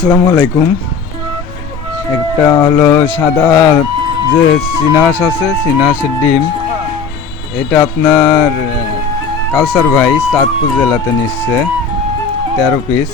আসসালামু আলাইকুম। একটা হলো সাদা যে চীনা হাঁস আছে, চীনা হাঁসের ডিম। এটা আপনার কালসার ভাই চাঁদপুর জেলাতে নিচ্ছে 13 পিস।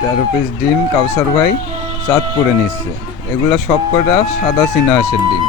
13 পিস ডিম কাউসার ভাই চাঁদপুরে নিচ্ছে। এগুলা সব কটা সাদা চীনা হাঁসের ডিম।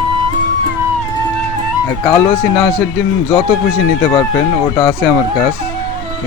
আর কালো চীনা হাঁসের ডিম যত খুশি নিতে পারবেন, ওটা আছে আমার কাছ।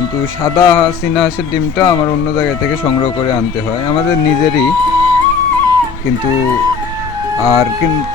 কিন্তু সাদা চীনা হাঁসের ডিমটা আমার অন্য জায়গা থেকে সংগ্রহ করে আনতে হয়, আমাদের নিজেরই। কিন্তু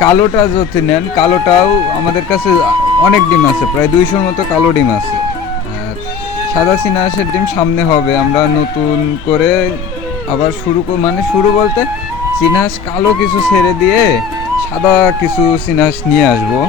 কালোটা যদি নেন, কালোটাও আমাদের কাছে অনেক ডিম আছে, প্রায় 200-র মতো কালো ডিম আছে। আর সাদা চীনা হাঁসের ডিম সামনে হবে, আমরা নতুন করে আবার শুরু বলতে চীনা হাঁস কালো কিছু ছেড়ে দিয়ে সাদা কিছু চীনা হাঁস নিয়ে আসবো।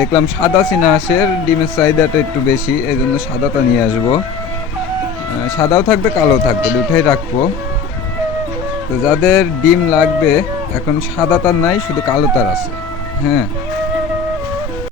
দেখলাম সাদা চীনা হাঁসের ডিমের চাহিদাটা একটু বেশি, এই জন্য সাদাটা নিয়ে আসবো। সাদাও থাকবে, কালো থাকবে, দুটাই রাখবো। তো যাদের ডিম লাগবে, এখন সাদা তার নাই, শুধু কালো তার আছে। হ্যাঁ,